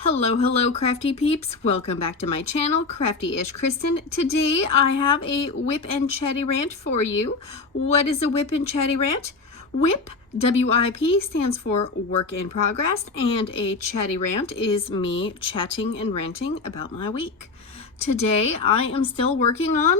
Hello, crafty peeps. Welcome back to my channel, Crafty-ish Kristen. Today I have a WIP and Chatty rant for you. What is a WIP and Chatty rant? WIP, W-I-P, stands for work in progress, and a chatty rant is me chatting and ranting about my week. Today I am still working on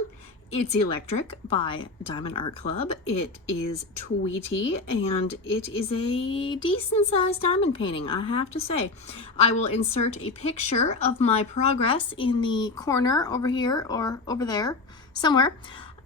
It's Electric by Diamond Art Club. It is Tweety and it is a decent sized diamond painting, I have to say. I will insert a picture of my progress in the corner over here or over there somewhere.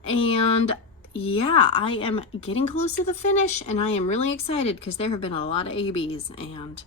And yeah, I am getting close to the finish and I am really excited because there have been a lot of ABs and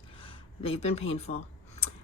they've been painful.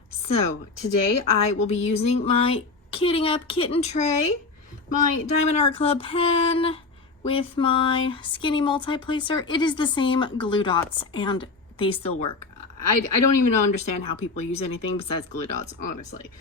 So today I will be using my Kitting Up Kitten tray, my Diamond Art Club pen with my skinny multi-placer. It is the same glue dots and they still work. I don't even understand how people use anything besides glue dots, honestly.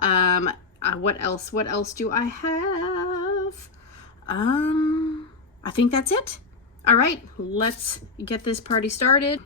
What else do I have? I think that's it. All right, let's get this party started.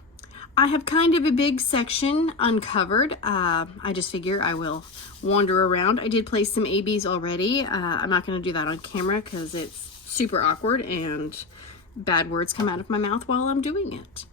I have kind of a big section uncovered. I just figure I will wander around. I did place some ABs already. I'm not going to do that on camera because it's super awkward and bad words come out of my mouth while I'm doing it.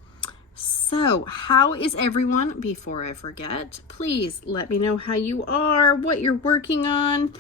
So, how is everyone? Before I forget, please let me know how you are, what you're working on,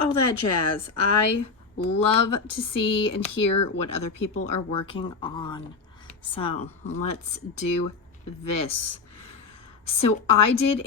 all that jazz. I love to see and hear what other people are working on. So, let's do this. So I did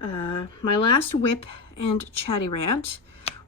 my last WIP and Chatty rant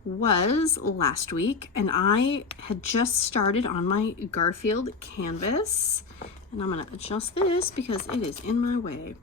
was last week, and I had just started on my Garfield canvas, and I'm gonna adjust this because it is in my way.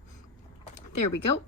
There we go.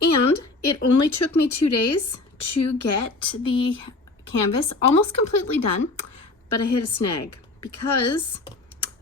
And it only took me 2 days to get the canvas almost completely done, but I hit a snag because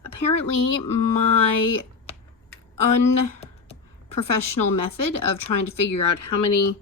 apparently my unprofessional method of trying to figure out how many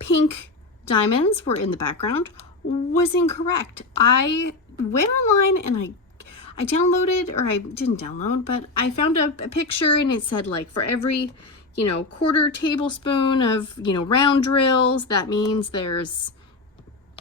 pink diamonds were in the background was incorrect. I went online and I downloaded, or I didn't download, but I found a picture and it said like for every, quarter tablespoon of, round drills, that means there's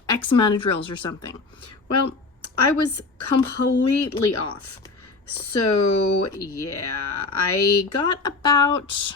X amount of drills or something. Well, I was completely off. So yeah, I got about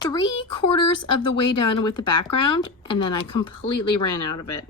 3/4 of the way done with the background and then I completely ran out of it.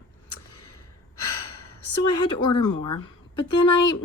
So I had to order more, but then I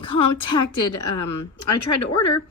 contacted, I tried to order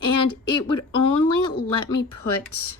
and it would only let me put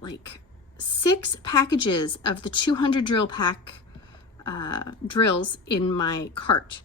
like 6 packages of the 200 drill pack drills in my cart.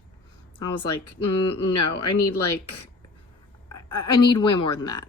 I was like, no, I need way more than that.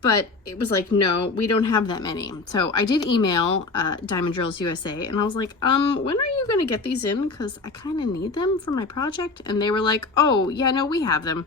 But it was like, no, we don't have that many. So I did email Diamond Drills USA and I was like, when are you gonna get these in? Because I kind of need them for my project. And they were like, oh yeah, no, we have them.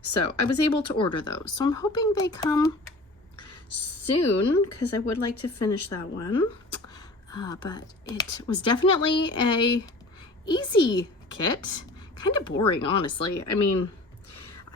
So I was able to order those. So I'm hoping they come soon because I would like to finish that one. But it was definitely a easy kit. Kind of boring, honestly. I mean,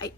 I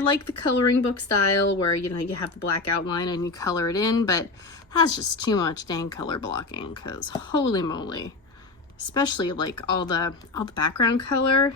like the coloring book style where, you have the black outline and you color it in, but that's just too much dang color blocking because holy moly, especially like all the background color.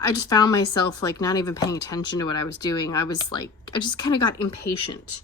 I just found myself like not even paying attention to what I was doing. I just kind of got impatient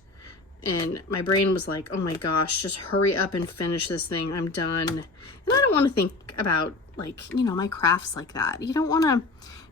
and my brain was like, oh my gosh, just hurry up and finish this thing. I'm done. And I don't want to think about my crafts like that. You don't want to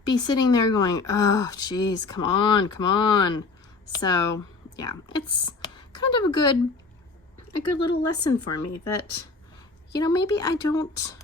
be sitting there going, oh geez, come on. So yeah, it's kind of a good little lesson for me that, maybe I don't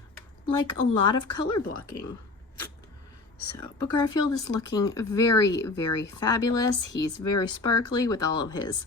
like a lot of color blocking. So, but Garfield is looking very, very fabulous. He's very sparkly with all of his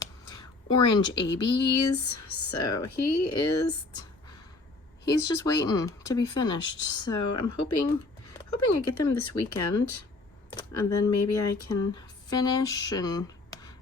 orange ABs. So he's just waiting to be finished. So I'm hoping I get them this weekend, and then maybe I can finish and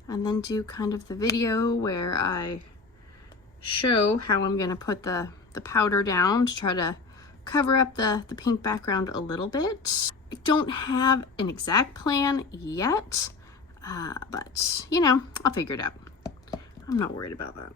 then do kind of the video where I show how I'm gonna put the powder down to try to cover up the pink background a little bit. I don't have an exact plan yet. But, you know, I'll figure it out. I'm not worried about that.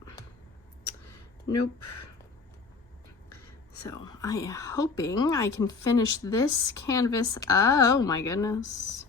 Nope. So I am hoping I can finish this canvas. Oh my goodness.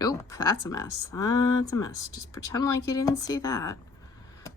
Nope, that's a mess. That's a mess. Just pretend like you didn't see that.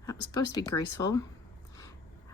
That was supposed to be graceful.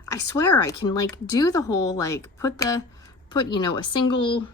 I swear I can like do the whole like put you know, a single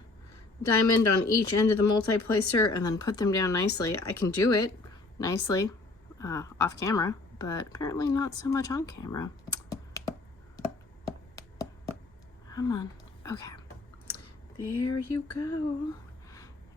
diamond on each end of the multi-placer and then put them down nicely. I can do it nicely off camera, but apparently not so much on camera. Come on. Okay. There you go.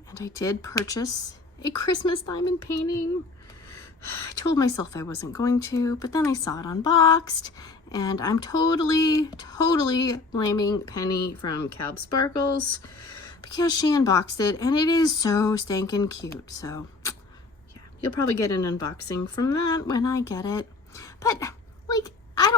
And I did purchase a Christmas diamond painting. I told myself I wasn't going to, but then I saw it unboxed, and I'm totally blaming Penny from KALBS Sparkles because she unboxed it, and it is so stinking cute. So, yeah, you'll probably get an unboxing from that when I get it. But, like, I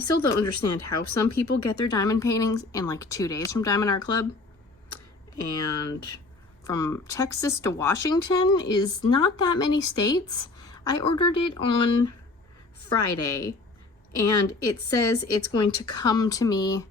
still don't understand how some people get their diamond paintings in like 2 days from Diamond Art Club. And from Texas to Washington is not that many states. I ordered it on Friday and it says it's going to come to me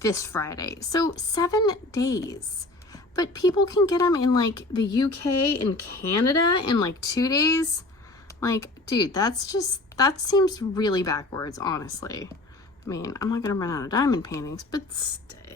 this Friday. So 7 days. But people can get them in like the UK and Canada in like 2 days. Like, dude, that seems really backwards, honestly. I mean, I'm not gonna run out of diamond paintings, but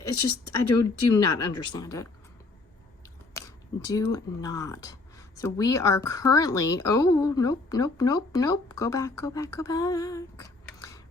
it's just, I do not understand it. Do not. So we are currently, oh, nope. Go back.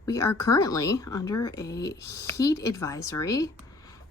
We are currently under a heat advisory.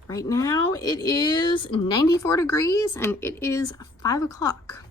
Right now it is 94 degrees and it is 5 o'clock.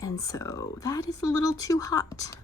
And so that is a little too hot.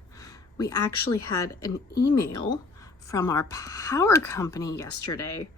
We actually had an email from our power company yesterday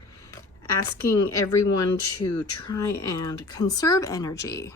asking everyone to try and conserve energy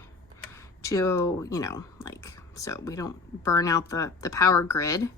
to, you know, like, so we don't burn out the power grid.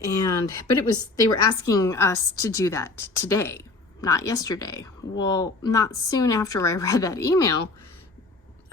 But they were asking us to do that today, not yesterday. Well, not soon after I read that email,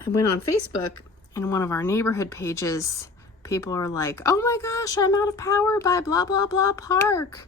I went on Facebook, and one of our neighborhood pages, people are like, oh my gosh, I'm out of power by blah, blah, blah park.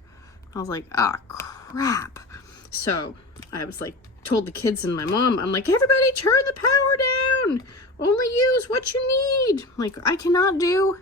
I was like, oh crap. So I was like, told the kids and my mom, I'm like, everybody turn the power down. Only use what you need. Like, I cannot do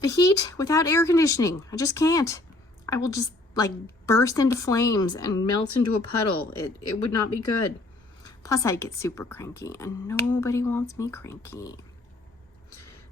the heat without air conditioning. I just can't. I will just like burst into flames and melt into a puddle. It would not be good. Plus I get super cranky and nobody wants me cranky.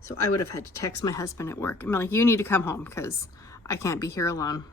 So I would have had to text my husband at work. I'm like, you need to come home because I can't be here alone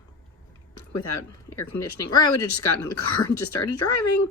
without air conditioning. Or I would have just gotten in the car and just started driving.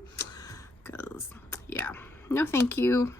Because, yeah, no thank you.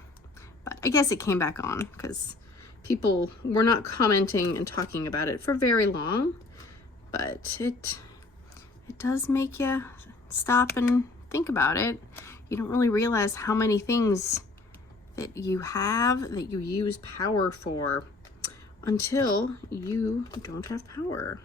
But I guess it came back on because people were not commenting and talking about it for very long. But it does make you stop and think about it. You don't really realize how many things that you have that you use power for until you don't have power.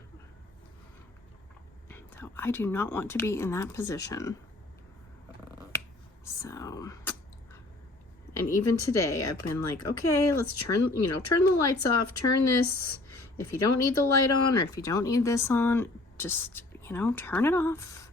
So I do not want to be in that position. So, and even today I've been like, okay, let's turn the lights off, turn this. If you don't need the light on or if you don't need this on, just, turn it off.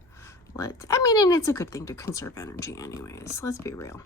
And it's a good thing to conserve energy anyways. Let's be real.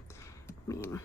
I mean,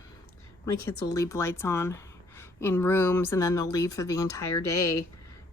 my kids will leave lights on in rooms and then they'll leave for the entire day.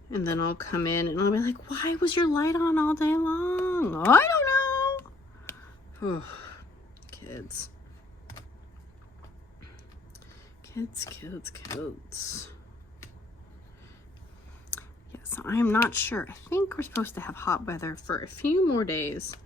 And then I'll come in and I'll be like, why was your light on all day long? I don't know. Kids. Kids. Yeah, so I am not sure. I think we're supposed to have hot weather for a few more days.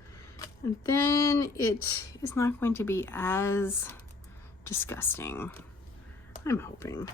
And then it is not going to be as disgusting. I'm hoping.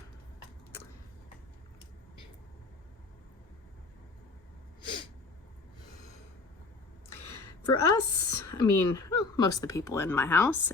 For us, I mean, most of the people in my house,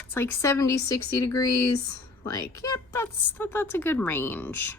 it's like 70, 60 degrees. Like, yep, that's a good range.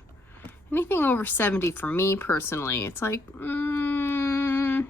Anything over 70 for me personally, it's like, no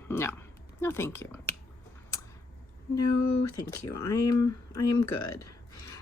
thank you. No, thank you. I am good.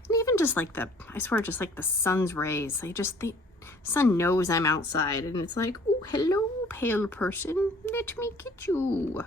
And even just like I swear, just like the sun's rays, the sun knows I'm outside, and it's like, oh, hello, pale person, let me get you.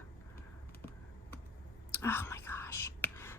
Oh my gosh.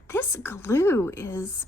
This glue is,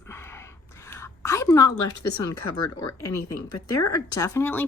I have not left this uncovered or anything, but there are definitely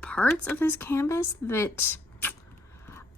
parts of this canvas that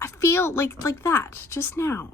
I feel like that just now.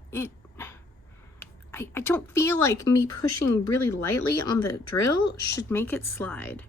I don't feel like me pushing really lightly on the drill should make it slide.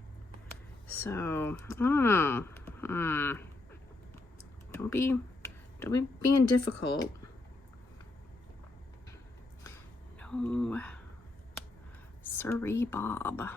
So, I don't know. Don't be being difficult. No. Sorry, Bob.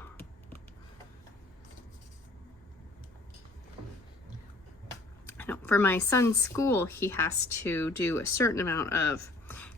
No, for my son's school, he has to do a certain amount of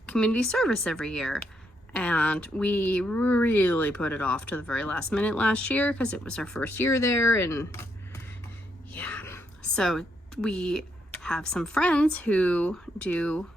community service every year. And we really put it off to the very last minute last year because it was our first year there. And yeah, so we have some friends who do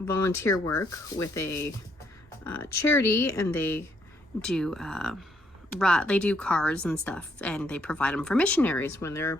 volunteer work with a charity, and they do cars and stuff, and they provide them for missionaries when they're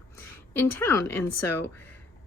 in town. And so,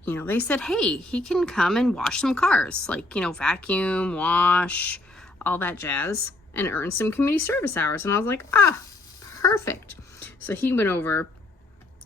you know, they said, hey, he can come and wash some cars, like, you know, vacuum, wash, all that jazz, and earn some community service hours. And I was like, ah, perfect. So he went over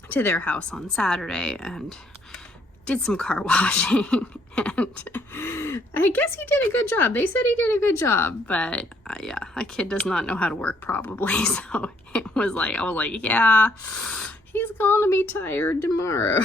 to their house on Saturday and did some car washing. And I guess he did a good job. They said he did a good job, but yeah, that kid does not know how to work probably. So it was like, I was like, yeah, he's gonna be tired tomorrow.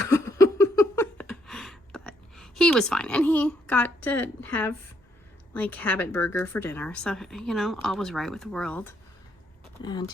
But he was fine, and he got to have like Habit Burger for dinner. So, you know, all was right with the world. And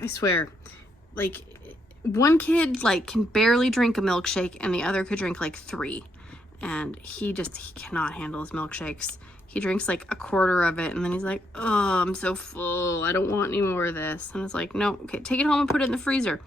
I swear, like, one kid like can barely drink a milkshake, and the other could drink like 3. And he cannot handle his milkshakes. He drinks like a quarter of it, and then he's like, oh, I'm so full, I don't want any more of this. And it's like, no, okay, take it home and put it in the freezer.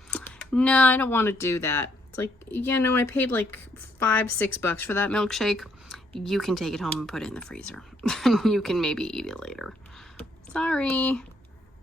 No, I don't want to do that. It's like, yeah, no, I paid like $5-6 for that milkshake. You can take it home and put it in the freezer. You can maybe eat it later. Sorry,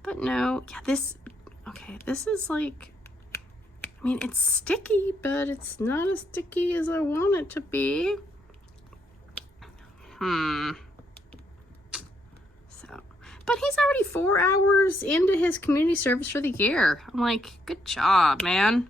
but no. Yeah, this is like, I mean, it's sticky, but it's not as sticky as I want it to be. So, but he's already 4 hours into his community service for the year. I'm like, good job, man.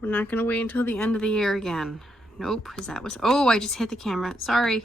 We're not gonna wait until the end of the year again. Nope, because that was, oh, I just hit the camera. Sorry.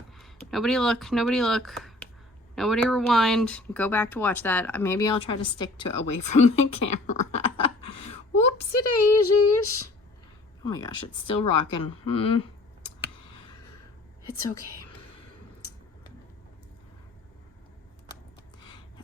Nobody look, nobody look. Nobody rewind. Go back to watch that. Maybe I'll try to stick to away from the camera. Whoopsie daisies. Oh my gosh, it's still rocking. It's okay.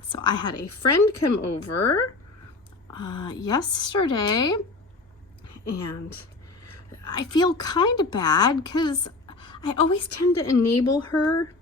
So I had a friend come over yesterday, and I feel kind of bad because I always tend to enable her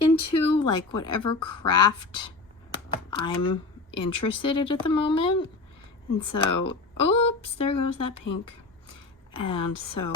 into like whatever craft I'm interested in at the moment. And so, oops, there goes that pink. And so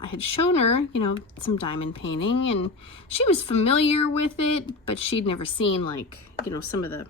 I had shown her, you know, some diamond painting, and she was familiar with it, but she'd never seen like, you know, some of the,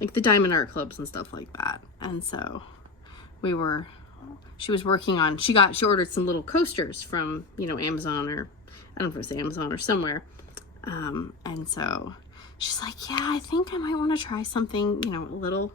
like the diamond art clubs and stuff like that. And so she was working on, she ordered some little coasters from, you know, Amazon, or I don't know if it was Amazon or somewhere. And so she's like, yeah, I think I might want to try something, you know,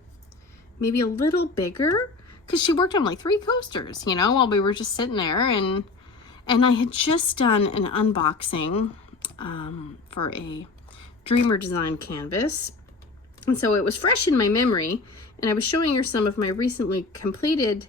maybe a little bigger. Cause she worked on like 3 coasters, you know, while we were just sitting there, and I had just done an unboxing, for a Dreamer design canvas. And so it was fresh in my memory, and I was showing her some of my recently completed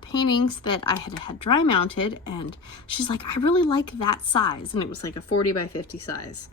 paintings that I had dry mounted, and she's like, I really like that size. And it was like a 40 by 50 size.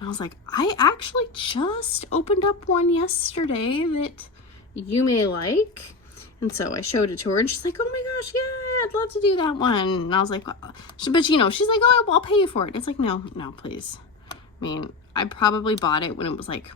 And I was like, I actually just opened up one yesterday that you may like. And so I showed it to her, and she's like, oh my gosh, yeah, I'd love to do that one. And I was like, but you know, she's like, oh, I'll pay you for it. It's like, no, please. I mean, I probably bought it when it was like,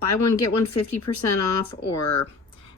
buy one, get one 50% off, or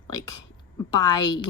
like buy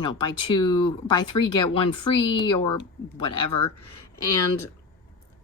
3, get one free, or whatever. And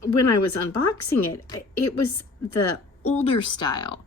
when I was unboxing it, it was the older style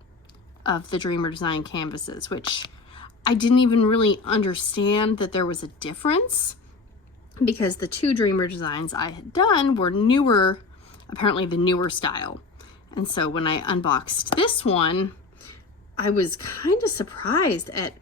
of the Dreamer Design canvases, which I didn't even really understand that there was a difference, because the 2 Dreamer designs I had done were newer, apparently the newer style. And so when I unboxed this one, I was kind of surprised at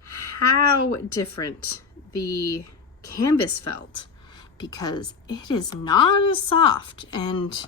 how different the canvas felt, because it is not as soft and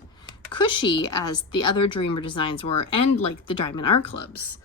cushy as the other Dreamer designs were, and like the Diamond Art Clubs.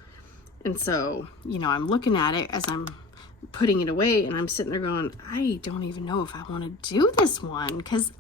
And so, you know, I'm looking at it as I'm putting it away, and I'm sitting there going, I don't even know if I want to do this one, because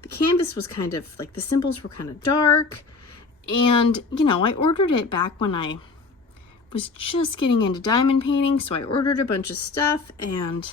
the canvas was kind of like, the symbols were kind of dark. And, you know, I ordered it back when I was just getting into diamond painting, so I ordered a bunch of stuff, and,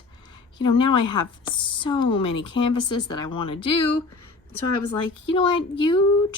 you know, now I have so many canvases that I want to do. So I was like, you know what, you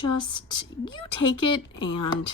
take it and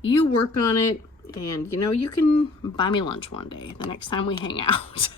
you work on it, and, you know, you can buy me lunch one day the next time we hang out.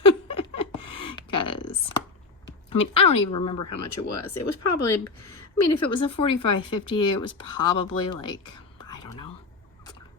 Because, I mean, I don't even remember how much it was. It was probably, I mean, if it was a 45-50, it was probably like, I don't know,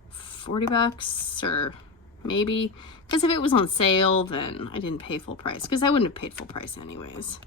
40 bucks, or maybe, because if it was on sale, then I didn't pay full price, because I wouldn't have paid full price anyways.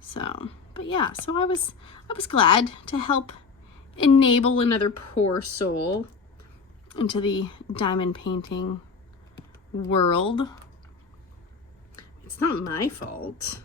So, but yeah, so I was glad to help enable another poor soul into the diamond painting world. It's not my fault.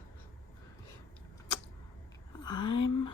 I'm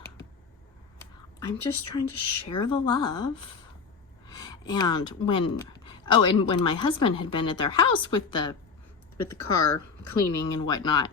just trying to share the love. And when my husband had been at their house with the car cleaning and whatnot,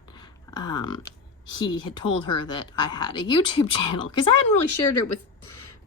he had told her that I had a YouTube channel, because I hadn't really shared it with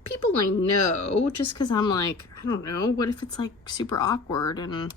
people I know, just because I'm like, I don't know, what if it's like super awkward, and,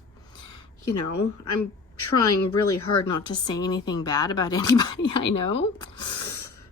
you know, I'm trying really hard not to say anything bad about anybody I know.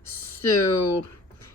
So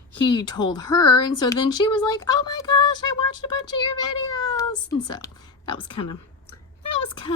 he told her, and so then she was like, oh my gosh, I watched a bunch of your videos. And so that was kind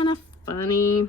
of funny.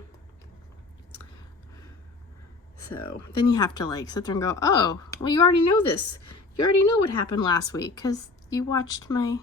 So then you have to like sit there and go, oh, well, you already know this. You already know what happened last week, because you watched my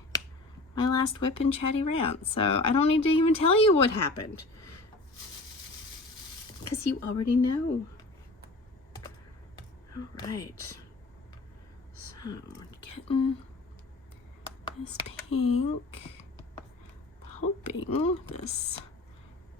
last WIP and Chatty rant. So I don't need to even tell you what happened, because you already know. All right. So Kitten is pink. Hoping this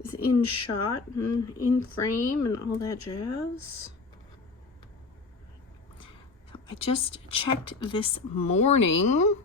is in shot and in frame and all that jazz. So I just checked this morning,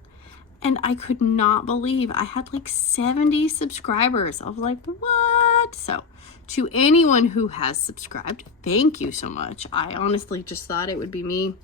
and I could not believe I had like 70 subscribers. I was like, what? So to anyone who has subscribed, thank you so much. I honestly just thought it would be me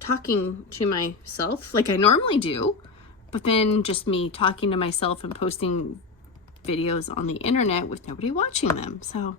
talking to myself like I normally do, but then just me talking to myself and posting videos on the internet with nobody watching them. So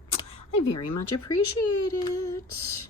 I very much appreciate it.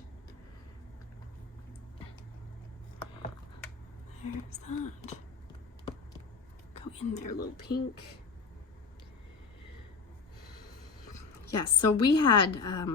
There's that. Go in there, little pink. Yeah, so we had a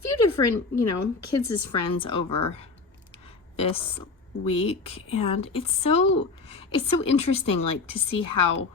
few different, you know, kids as friends over this week, and it's so interesting, like, to see how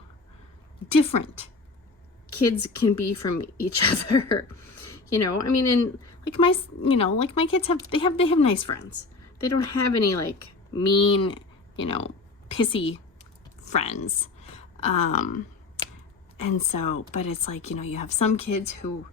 different kids can be from each other. You know, I mean, and like my kids have nice friends. They don't have any like mean, you know, pissy friends. And so, but it's like, you know, you have some kids who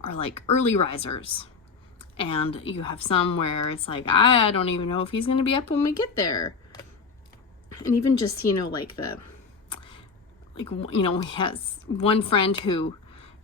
are like early risers, and you have some where it's like, I don't even know if he's going to be up when we get there. And even just, you know, like you know, he has one friend who,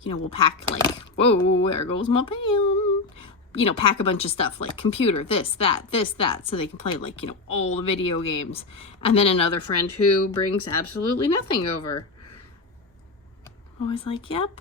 you know, will pack like, whoa, there goes my pen. You know, pack a bunch of stuff like computer, this, that, so they can play like, you know, all the video games. And then another friend who brings absolutely nothing over. Always like, yep,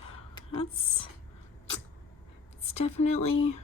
it's definitely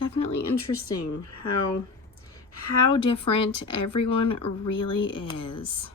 interesting how different everyone really is.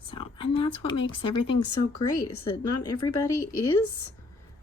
So, and that's what makes everything so great, is that not everybody is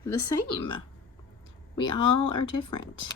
the same. We all are different.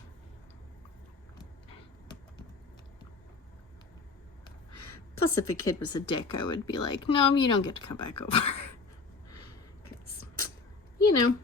Plus, if a kid was a dick, I would be like, no, you don't get to come back over. Because, you know,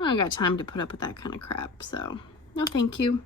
I don't got time to put up with that kind of crap. So, no thank you.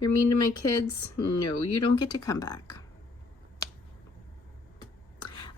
You're mean to my kids? No, you don't get to come back.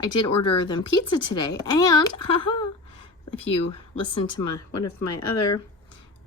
I did order them pizza today, and haha, if you listen to one of my other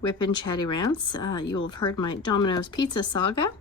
WIP and Chatty rants, you will have heard my Domino's pizza saga.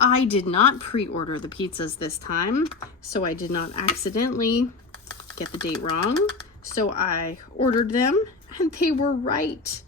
I did not pre-order the pizzas this time, so I did not accidentally get the date wrong. So I ordered them, and they were right.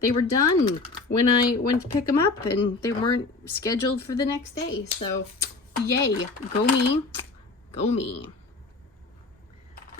They were done when I went to pick them up, and they weren't scheduled for the next day. So, yay, go me, go me.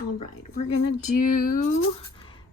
All right, we're gonna do,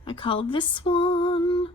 I call this one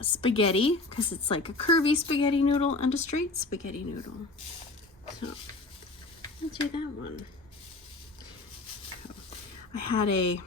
spaghetti, because it's like a curvy spaghetti noodle and a straight spaghetti noodle. So, let's do that one. So, I had a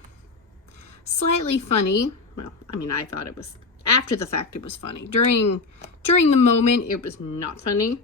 slightly funny, well, I mean, I thought it was, after the fact it was funny. During the moment, it was not funny.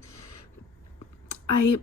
I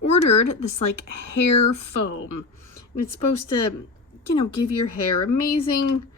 ordered this like hair foam, and it's supposed to, you know, give your hair amazing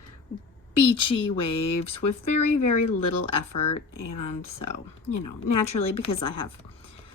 beachy waves with very, very little effort. And so, you know, naturally, because I have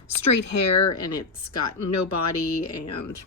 straight hair and it's got no body, and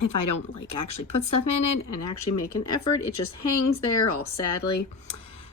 if I don't like actually put stuff in it and actually make an effort, it just hangs there all sadly.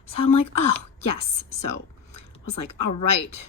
So I'm like, oh yes. So I was like, all right,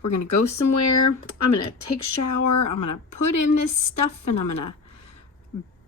we're gonna go somewhere, I'm gonna take a shower, I'm gonna put in this stuff, and I'm gonna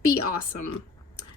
be awesome.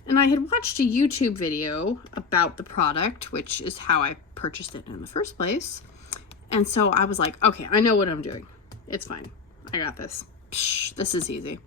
And I had watched a YouTube video about the product, which is how I purchased it in the first place. And so I was like, okay, I know what I'm doing. It's fine. I got this. Psh, this is easy.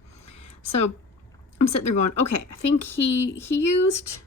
So I'm sitting there going, okay, I think he used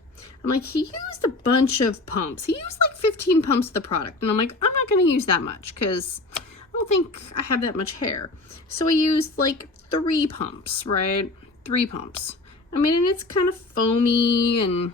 a bunch of pumps. He used like 15 pumps of the product. And I'm like, I'm not going to use that much because I don't think I have that much hair. So I used like 3 pumps, right? 3 pumps. I mean, and it's kind of foamy, and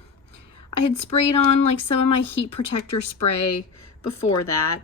I had sprayed on like some of my heat protector spray before that.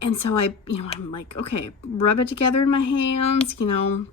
And so I'm like, okay, rub it together in my hands, you know,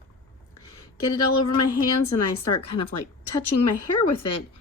get it all over my hands, and I start kind of like touching my hair with it.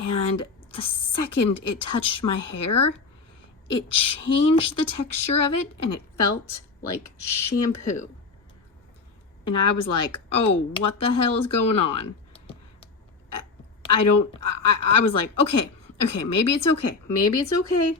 And the second it touched my hair, it changed the texture of it, and it felt like shampoo. And I was like, oh, what the hell is going on? I was like, okay, maybe it's okay. Maybe it's okay.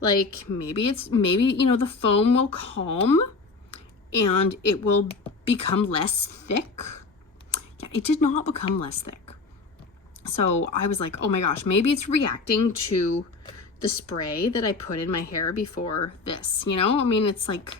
Like, maybe, you know, the foam will calm and it will become less thick. Yeah, it did not become less thick. So I was like, oh my gosh, maybe it's reacting to the spray that I put in my hair before this, you know? I mean, it's like,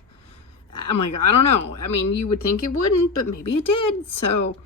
I'm like, I don't know. I mean, you would think it wouldn't, but maybe it did. So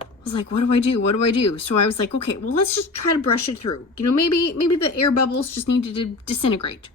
I was like, what do I do? What do I do? So I was like, okay, well, let's just try to brush it through. You know, maybe the air bubbles just needed to disintegrate.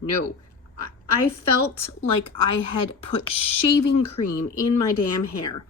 No. I felt like I had put shaving cream in my damn hair.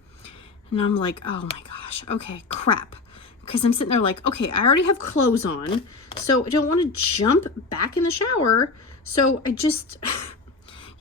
And I'm like, oh my gosh, okay, crap. Because I'm sitting there like, okay, I already have clothes on, so I don't want to jump back in the shower. So I just, you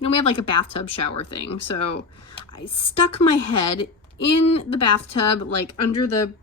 know, we have like a bathtub shower thing. So I stuck my head in the bathtub, like under the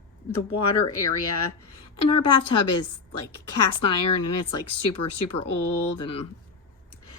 water area. And our bathtub is like cast iron, and it's like super, super old. And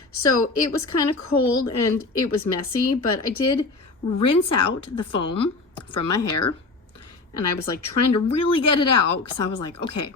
so it was kind of cold and it was messy, but I did rinse out the foam from my hair. And I was like trying to really get it out, because I was like, okay,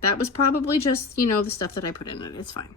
that was probably just, you know, the stuff that I put in it. It's fine.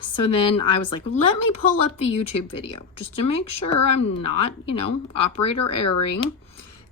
So then I was like, let me pull up the YouTube video just to make sure I'm not, you know, operator erroring.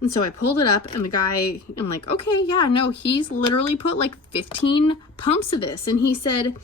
And so I pulled it up, and the guy, I'm like, okay, yeah, no, he's literally put like 15 pumps of this. And he said,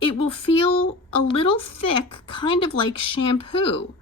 it will feel a little thick, kind of like shampoo.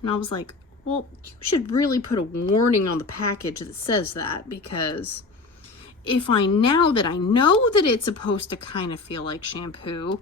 And I was like, well, you should really put a warning on the package that says that, because now that I know that it's supposed to kind of feel like shampoo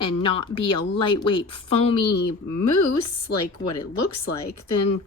and not be a lightweight foamy mousse like what it looks like, then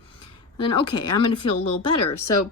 okay, I'm gonna feel a little better. So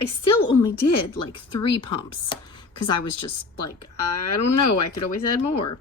I still only did like 3 pumps, because I was just like, I don't know, I could always add more.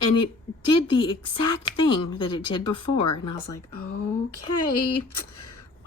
And it did the exact thing that it did before. And I was like, okay,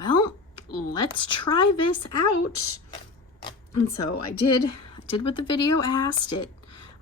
well, let's try this out. And so I did what the video asked.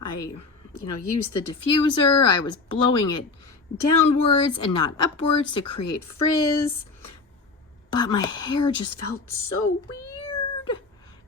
I used the diffuser. I was blowing it downwards and not upwards to create frizz. But my hair just felt so weird.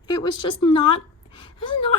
It was just not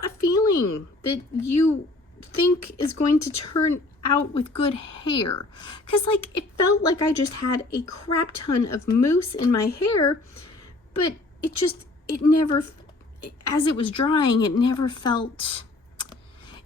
a feeling that you think is going to turn out with good hair. Because like it felt like I just had a crap ton of mousse in my hair, but it never, as it was drying, it never felt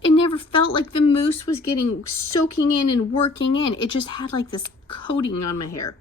like the mousse was getting soaking in and working in. It just had like this coating on my hair.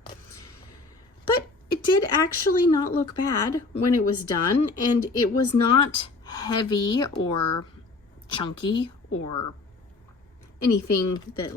But it did actually not look bad when it was done, and it was not heavy or chunky or anything that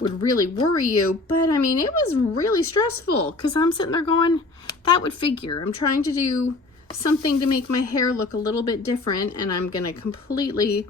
would really worry you. But I mean, it was really stressful because I'm sitting there going, that would figure. I'm trying to do something to make my hair look a little bit different, and I'm gonna completely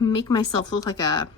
make myself look like a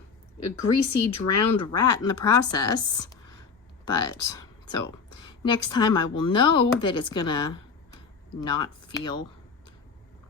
greasy drowned rat in the process. But so next time I will know that it's gonna not feel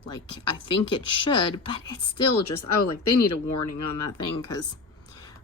like I think it should, but it's still just, I was like, they need a warning on that thing, because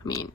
I mean,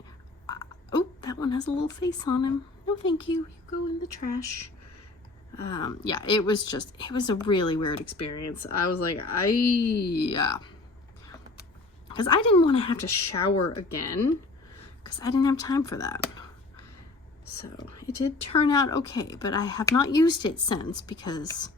oh, that one has a little face on him. No thank you, you go in the trash. Yeah, it was a really weird experience. I was like, yeah, because I didn't want to have to shower again, because I didn't have time for that. So it did turn out okay, but I have not used it since because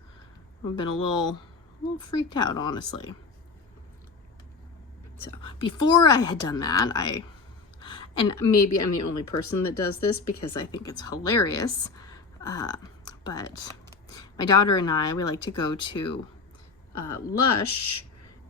I've been a little freaked out, honestly. So before I had done that, and maybe I'm the only person that does this because I think it's hilarious, but my daughter and I, we like to go to Lush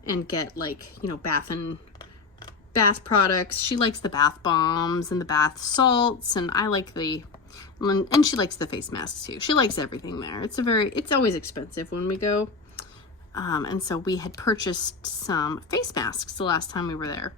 and get bath products. She likes the bath bombs and the bath salts, and I like and she likes the face masks too. She likes everything there. It's always expensive when we go. And so we had purchased some face masks the last time we were there.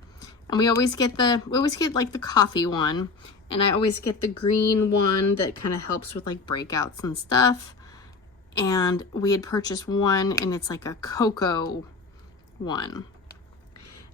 And we always get like the coffee one, and I always get the green one that kind of helps with like breakouts and stuff. And we had purchased one, and it's like a cocoa one.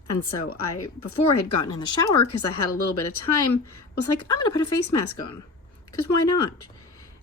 And so before I had gotten in the shower, because I had a little bit of time, was like, I'm gonna put a face mask on, because why not?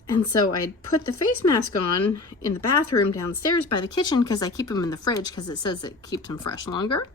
And so I put the face mask on in the bathroom downstairs by the kitchen, because I keep them in the fridge because it says it keeps them fresh longer.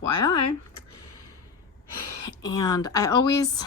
FYI. And I always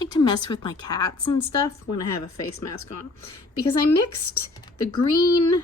like to mess with my cats and stuff when I have a face mask on, because I mixed the green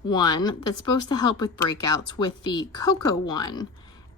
one that's supposed to help with breakouts with the cocoa one.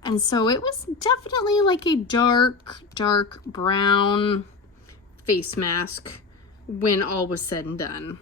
And so it was definitely like a dark brown face mask when all was said and done.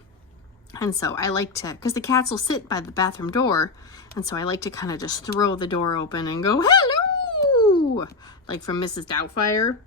And so I like to, because the cats will sit by the bathroom door, and so I like to kind of just throw the door open and go, hello, like from Mrs. Doubtfire,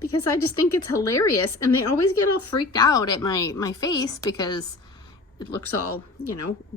because I just think it's hilarious, and they always get all freaked out at my face because it looks all,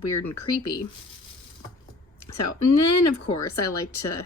weird and creepy. So, and then of course I like to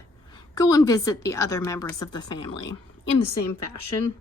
go and visit the other members of the family in the same fashion.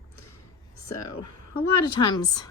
So a lot of times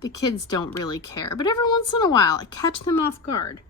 the kids don't really care, but every once in a while I catch them off guard,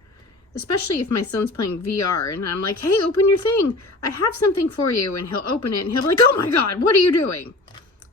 especially if my son's playing VR and I'm like, hey, open your thing, I have something for you, and he'll open it and he'll be like, oh my god, what are you doing?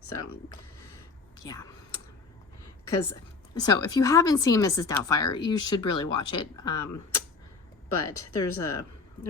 So yeah, so if you haven't seen Mrs. Doubtfire, you should really watch it. But there's a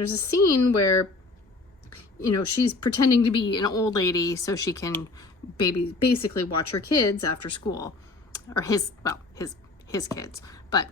scene where, she's pretending to be an old lady so she can basically watch her kids after school, or his kids. But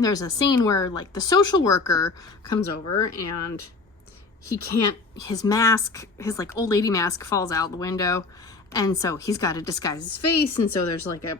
there's a scene where like the social worker comes over, and his like old lady mask falls out the window, and so he's got to disguise his face, and so there's like a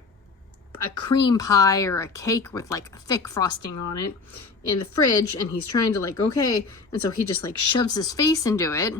cream pie or a cake with like thick frosting on it in the fridge, and he's trying to okay, and so he just shoves his face into it,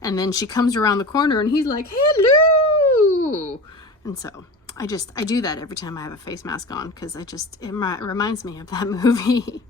and then she comes around the corner and he's like, hello. And so I do that every time I have a face mask on, because it reminds me of that movie.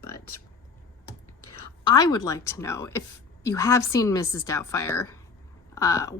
But I would like to know if you have seen Mrs. Doubtfire,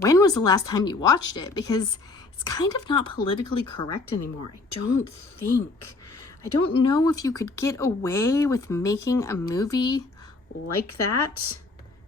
when was the last time you watched it? Because it's kind of not politically correct anymore. I don't think. I don't know if you could get away with making a movie like that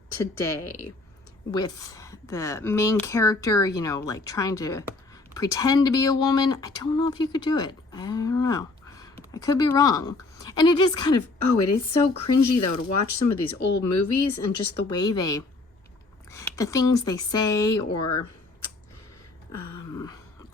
today with the main character, you know, like trying to pretend to be a woman. I don't know if you could do it. I don't know. I could be wrong. And it is kind of, oh, it is so cringy though to watch some of these old movies and just the way the things they say, or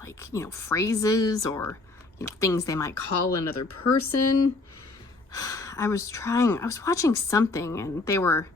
like, you know, phrases, or, you know, things they might call another person. I was watching something, and they were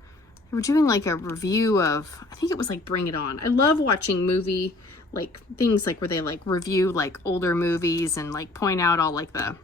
doing like a review of, I think it was like Bring It On. I love watching movie, like things like where they like review like older movies and like point out all like the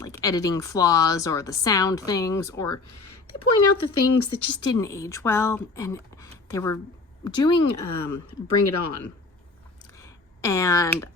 like editing flaws or the sound things, or they point out the things that just didn't age well. And they were doing Bring It On, and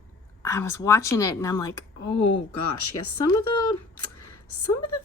I was watching it and I'm like, oh gosh, yes, some of the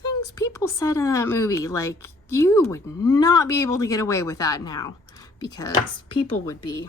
things people said in that movie, like, you would not be able to get away with that now, because people would be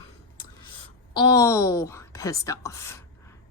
all pissed off,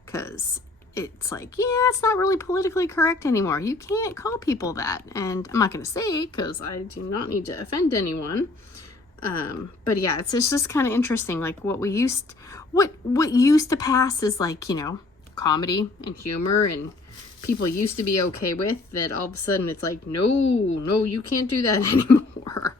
because it's like, yeah, it's not really politically correct anymore. You can't call people that. And I'm not going to say it because I do not need to offend anyone. But yeah, it's just kind of interesting, like what used to pass as, like, you know, comedy and humor, and people used to be okay with, that all of a sudden it's like, no, you can't do that anymore.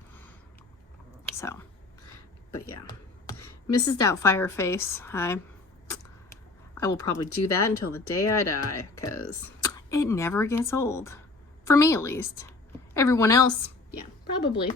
So, but yeah, Mrs. Doubtfire face, I will probably do that until the day I die, because it never gets old. For me, at least. Everyone else, yeah, probably.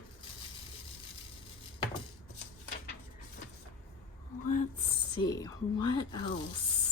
Let's see, what else?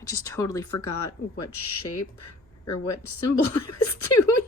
I just totally forgot what shape or what symbol I was doing.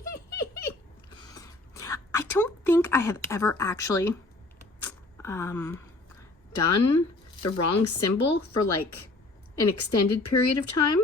I don't think I have ever actually done the wrong symbol for like an extended period of time.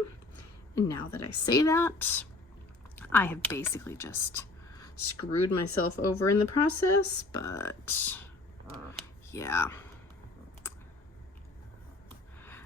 And now that I say that, I have basically just screwed myself over in the process, but yeah.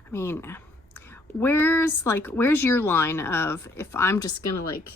I mean, where's your line of, if I'm just gonna like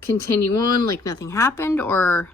continue on like nothing happened, or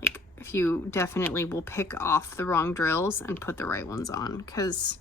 like if you definitely will pick off the wrong drills and put the right ones on? Because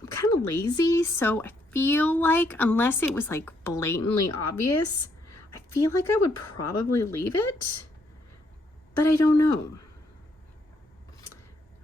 I'm kind of lazy, so I feel like unless it was like blatantly obvious, I feel like I would probably leave it, but I don't know.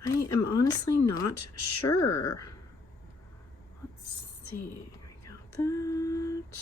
I am honestly not sure. Let's see, we got that.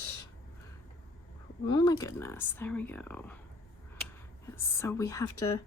Oh my goodness, there we go. Yes, so we have to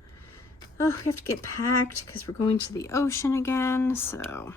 get packed because we're going to the ocean again. So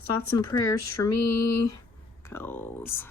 thoughts and prayers for me, because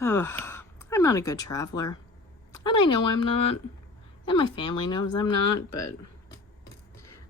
I'm not a good traveler, and I know I'm not, and my family knows I'm not, but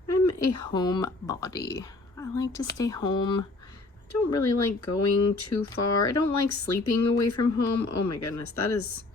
I'm a homebody. I like to stay home. I don't really like going too far. I don't like sleeping away from home. Oh my goodness, that is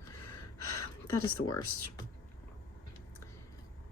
the worst.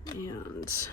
And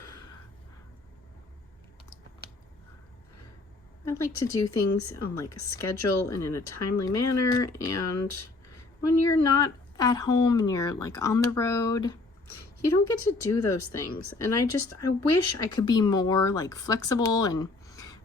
I like to do things on like a schedule and in a timely manner. And when you're not at home and you're like on the road, you don't get to do those things. And I wish I could be more like flexible and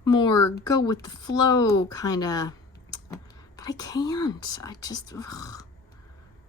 more go with the flow kind of, but I can't.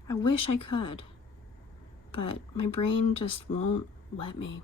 I wish I could, but my brain just won't let me.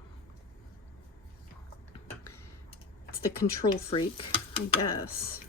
It's the control freak, I guess.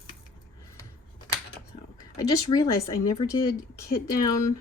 So I just realized I never did kit down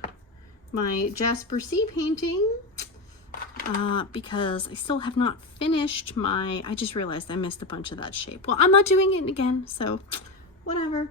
my Jasper Sea painting, because I still have not finished I just realized I missed a bunch of that shape. Well, I'm not doing it again, so whatever.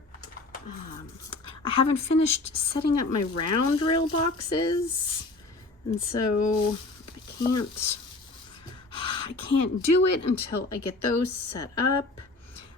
I haven't finished setting up my round rail boxes, and so I can't do it until I get those set up.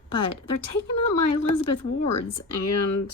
But they're taking up my Elizabeth Wards, and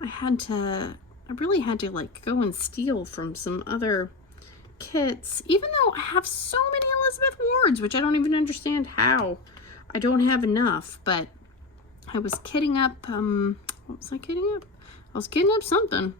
I really had to like go and steal from some other kits, even though I have so many Elizabeth Wards, which I don't even understand how I don't have enough, but I was kitting up, what was I kitting up? I was kitting up something.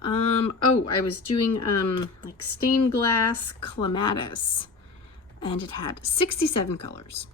Oh, I was doing, like stained glass clematis, and it had 67 colors.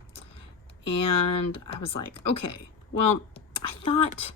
And I was like, okay, well, I thought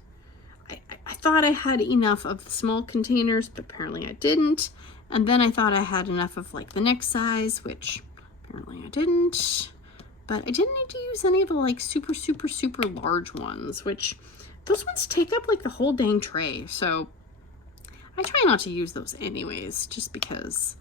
I had enough of the small containers, but apparently I didn't. And then I thought I had enough of like the next size, which apparently I didn't. But I didn't need to use any of the like super, super, super large ones, which those ones take up like the whole dang tray. So I try not to use those anyways, just because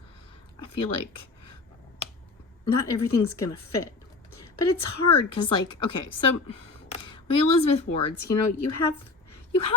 I feel like not everything's gonna fit. But it's hard because, like, okay, so the Elizabeth Wards, you know, you have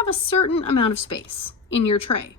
a certain amount of space in your tray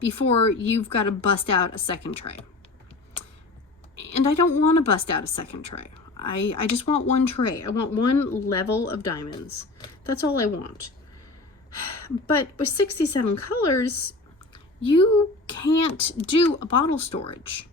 before you've got to bust out a second tray. And I don't want to bust out a second tray. I just want one tray. I want one level of diamonds. That's all I want. But with 67 colors, you can't do a bottle storage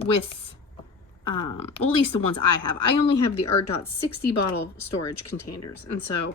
with, well, at least the ones I have. I only have the Art Dot 60 bottle storage containers. And so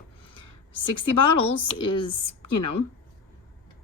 60 bottles is, you know,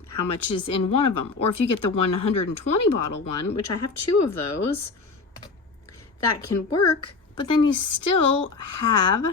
how much is in one of them. Or if you get the 120 bottle one, which I have 2 of those, that can work, but then you still have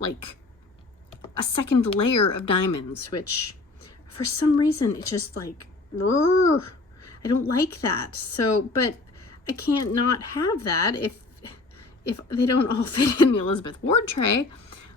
like a second layer of diamonds, which for some reason it's just like, I don't like that. So, but I can't not have that if they don't all fit in the Elizabeth Ward tray.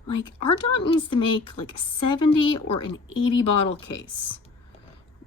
Like, Art Dot needs to make like a 70 or an 80 bottle case,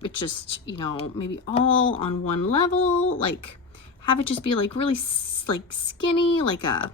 which just, you know, maybe all on one level, like have it just be like really like skinny, like a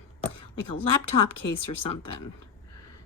laptop case or something.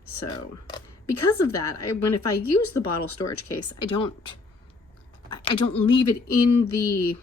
So because of that, if I use the bottle storage case, I don't leave it in the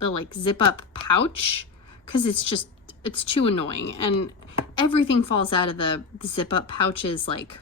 like zip up pouch, because it's too annoying, and everything falls out of the zip up pouches, like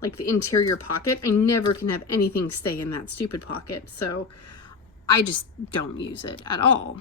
the interior pocket. I never can have anything stay in that stupid pocket, so I just don't use it at all.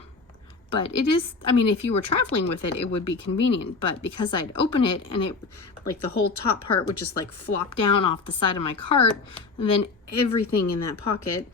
But it is, I mean, if you were traveling with it, it would be convenient, but because I'd open it and it, like the whole top part would just like flop down off the side of my cart, and then everything in that pocket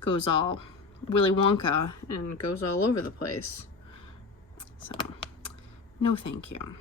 goes all Willy Wonka and goes all over the place. So, no thank you.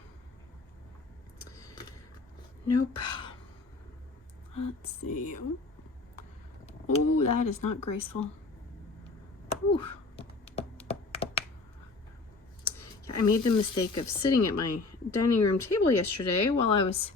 Nope. Let's see. Oh, that is not graceful. Ooh. Yeah, I made the mistake of sitting at my dining room table yesterday while I was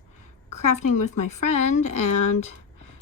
crafting with my friend, and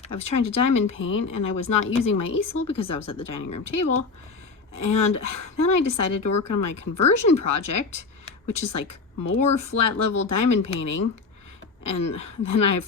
I was trying to diamond paint, and I was not using my easel because I was at the dining room table. And then I decided to work on my conversion project, which is like more flat level diamond painting. And then I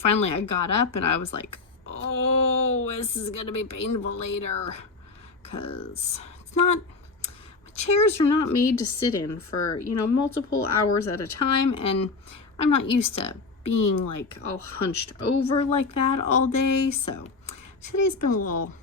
got up and I was like, oh, this is gonna be painful later, because chairs are not made to sit in for, you know, multiple hours at a time, and I'm not used to being like all hunched over like that all day. So today's been a little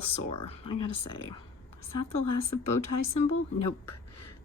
sore, I gotta say. Is that the last of bow tie symbol? Nope,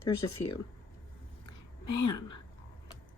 there's a few. Man,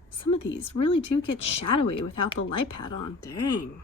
some of these really do get shadowy without the light pad on. Dang,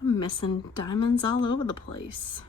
I'm missing diamonds all over the place.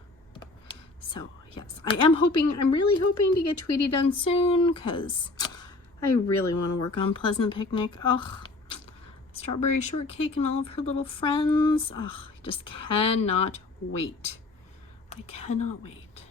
So yes, I'm really hoping to get Tweety done soon, because I really want to work on Pleasant Picnic. Ugh, Strawberry Shortcake and all of her little friends. Ugh, I just cannot wait. I cannot wait.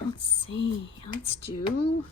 Let's see, let's do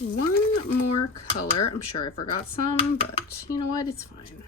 one more color. I'm sure I forgot some, but you know what? It's fine.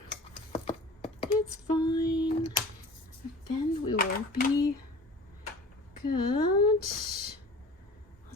It's fine. And then we will be good. Let's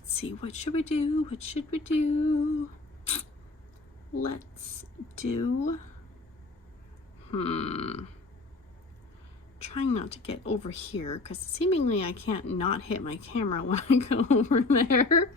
see, what should we do? What should we do? Let's do, trying not to get over here, because seemingly I can't not hit my camera when I go over there.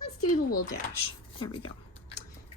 Let's do the little dash. There we go.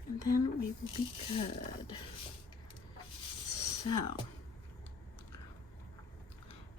And then we will be good. So,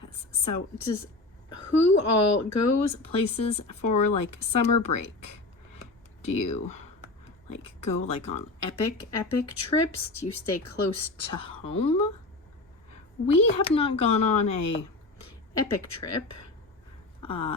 yes. So who all goes places for like summer break? Do you like go like on epic trips? Do you stay close to home? We have not gone on a epic trip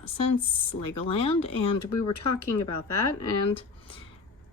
since Legoland, and we were talking about that, and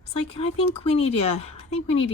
it's like, I think we need a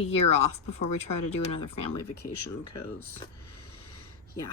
year off before we try to do another family vacation, because yeah,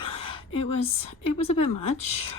it was a bit much.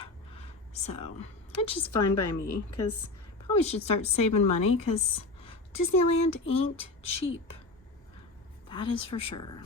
So it's just fine by me, because probably should start saving money, because Disneyland ain't cheap. That is for sure.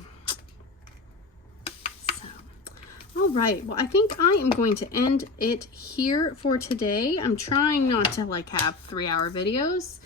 So, all right. Well, I think I am going to end it here for today. I'm trying not to like have 3-hour videos.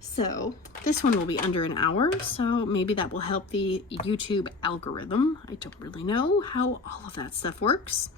So this one will be under an hour. So maybe that will help the YouTube algorithm. I don't really know how all of that stuff works.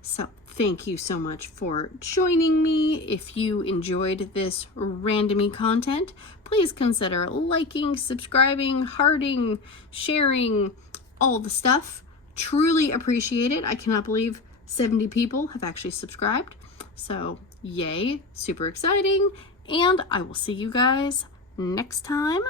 So thank you so much for joining me. If you enjoyed this randomy content, please consider liking, subscribing, hearting, sharing, all the stuff. Truly appreciate it. I cannot believe 70 people have actually subscribed. So yay, super exciting. And I will see you guys next time.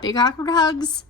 Big awkward hugs.